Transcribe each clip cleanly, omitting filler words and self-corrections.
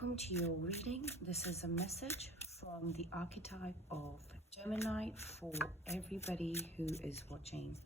Welcome to your reading. This is a message from the archetype of Gemini for everybody who is watching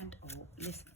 and or listening.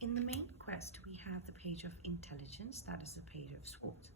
In the main quest, we have the page of intelligence, that is the page of swords.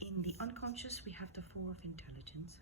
In the unconscious, we have the four of intelligence,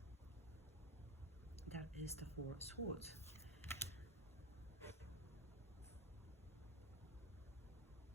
that is the four of swords.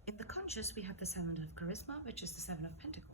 In the conscious, we have the seven of charisma, which is the seven of pentacles.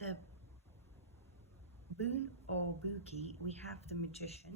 The boon or boogie, we have the magician.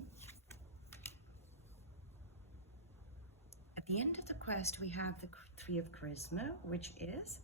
At the end of the quest, we have the three of charisma, which is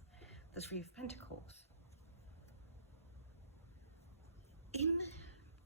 the three of pentacles. In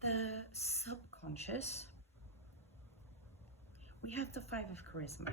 the subconscious, we have the five of charisma.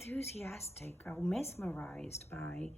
Enthusiastic or mesmerized by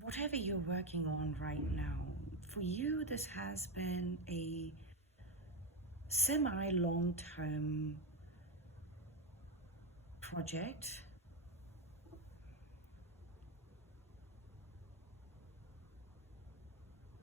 whatever you're working on right now. For you, this has been a semi-long-term project.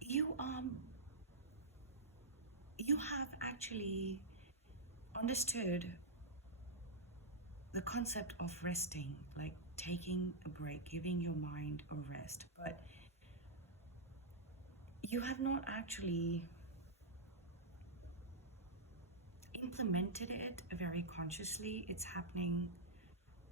You have actually understood the concept of resting, like taking a break, giving your mind a rest, but you have not actually implemented it very consciously. It's happening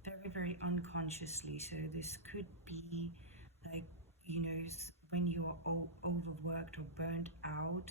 very, very unconsciously. So this could be like, you know, when you're overworked or burned out,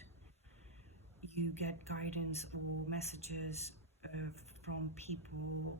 you get guidance or messages from people,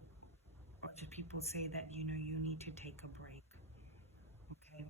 or just people say that, you know, you need to take a break. Okay,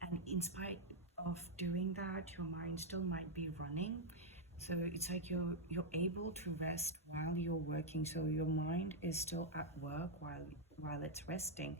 and in spite of doing that, your mind still might be running. So it's like you're able to rest while you're working. So your mind is still at work while it's resting.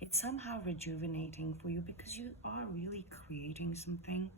It's somehow rejuvenating for you because you are really creating something.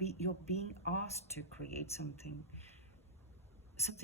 You're being asked to create something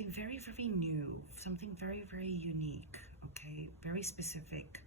very, very new, something very, very unique, okay, very specific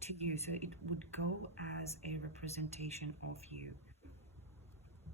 to you. So it would go as a representation of you.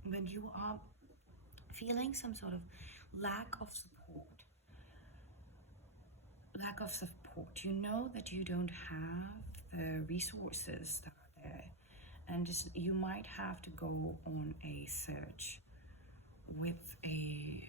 When you are feeling some sort of lack of support, you know that you don't have the resources that are there, and you might have to go on a search with a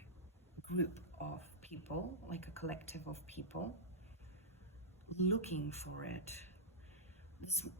group of people, like a collective of people, looking for it.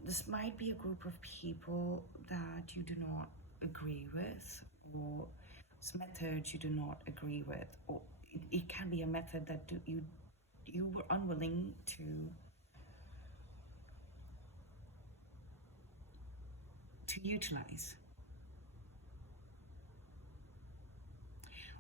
This might be a group of people that you do not agree with, or methods you do not agree with, or it can be a method that you were unwilling to utilize,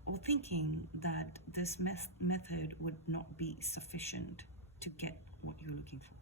or thinking that this method would not be sufficient to get what you're looking for,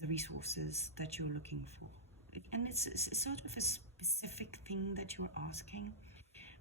the resources that you're looking for. And it's sort of a specific thing that you're asking,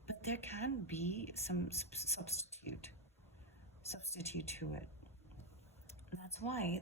but there can be some substitute to it. That's why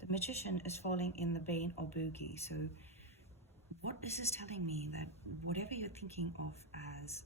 the magician is falling in the vein of boogie. So what this is telling me, that whatever you're thinking of as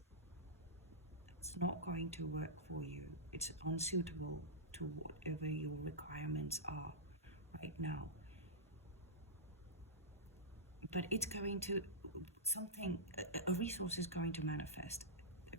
it's not going to work for you, it's unsuitable to whatever your requirements are right now, but it's going to, a resource is going to manifest.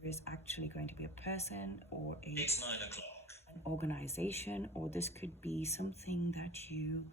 There is actually going to be a person or it's 9 o'clock. An organization, or this could be something that you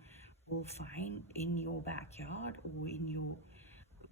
will find in your backyard or in your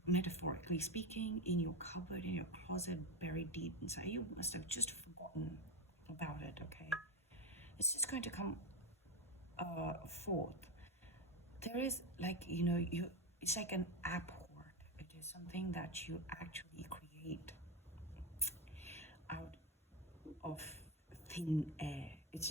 metaphorically speaking, in your cupboard, in your closet, buried deep inside. You must have just forgotten about it, okay? It's just going to come forth. There is like, it's like an app hoard. It is something that you actually create out of thin air. It's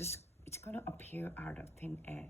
going to appear out of thin air.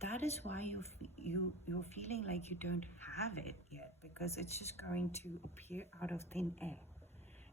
That is why you're feeling like you don't have it yet, because it's just going to appear out of thin air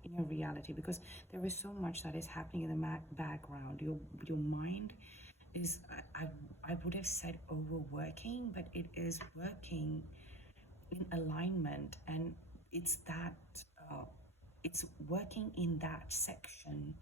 in your reality, because there is so much that is happening in the background. Your mind is, I would have said overworking, but it is working in alignment, and it's that it's working in that section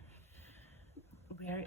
where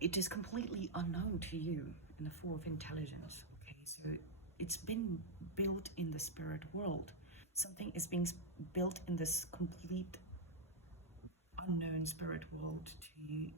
it is completely unknown to you in the form of intelligence. Okay, so it's been built in the spirit world. Something is being built in this complete unknown spirit world to you,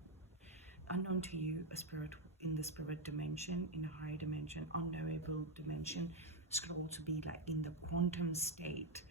unknown to you, a spirit in the spirit dimension, in a higher dimension, unknowable dimension. This could also be like in the quantum state,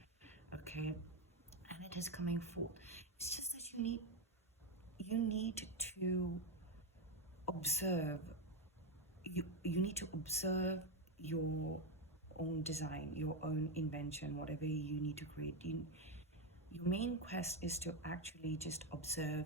okay? And it is coming forth. It's just that you need to observe. You need to observe your own design, your own invention, whatever you need to create. Your main quest is to actually just observe.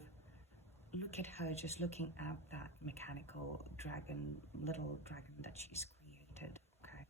Look at her just looking at that mechanical little dragon that she's created, okay?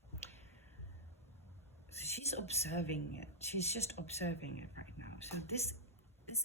So she's observing it. She's just observing it right now. So this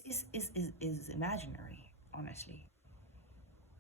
is imaginary, honestly.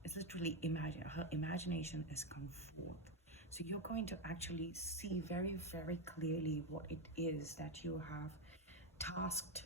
It's literally her imagination has come forth. So you're going to actually see very, very clearly what it is that you have tasked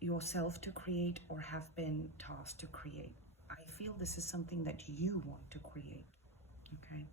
yourself to create or have been tasked to create. I feel this is something that you want to create, okay?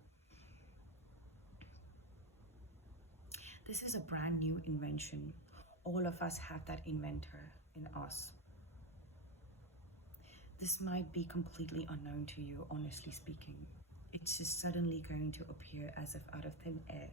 This is a brand new invention. All of us have that inventor in us. This might be completely unknown to you, honestly speaking. It's just suddenly going to appear as if out of thin air,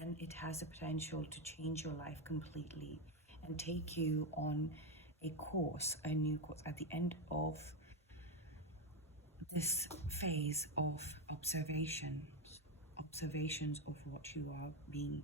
and it has the potential to change your life completely and take you on a new course at the end of this phase of observations of what you are being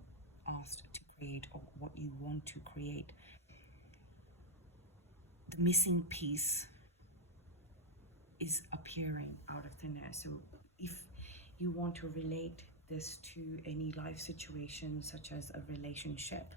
asked to create or what you want to create. The missing piece is appearing out of thin air. So if you want to relate this to any life situation, such as a relationship,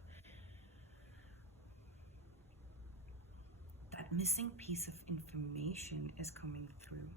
that missing piece of information is coming through.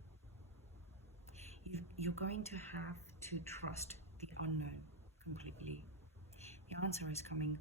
You're going to have to trust the unknown completely. The answer is coming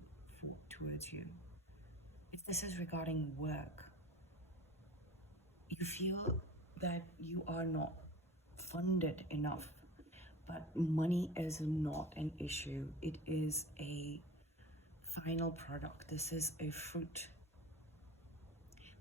towards you. If this is regarding work, you feel that you are not funded enough, but money is not an issue. It is a final product. This is a fruit.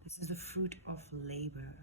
This is the fruit of labor.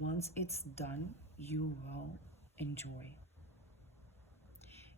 Once it's done, you will enjoy.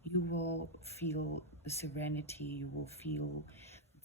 You will feel the serenity, you will feel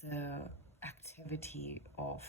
the activity of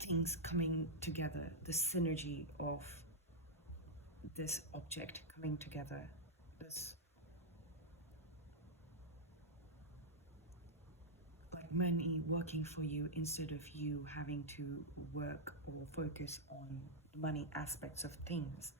things coming together, the synergy of this object coming together, this like money working for you instead of you having to work or focus on the money aspects of things.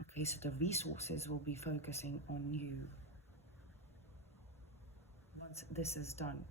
Okay, so the resources will be focusing on you once this is done.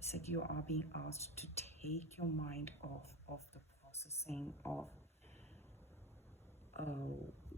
So you are being asked to take your mind off of the processing of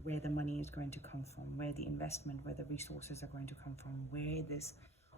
where the money is going to come from, where the investment, where the resources are going to come from, where this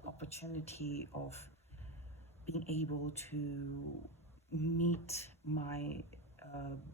opportunity of being able to meet my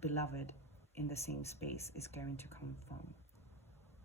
beloved in the same space is going to come from.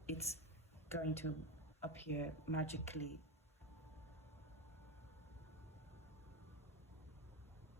It's going to appear magically.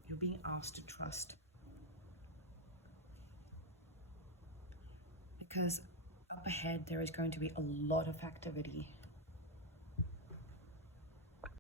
You're being asked to trust. Because up ahead there is going to be a lot of activity.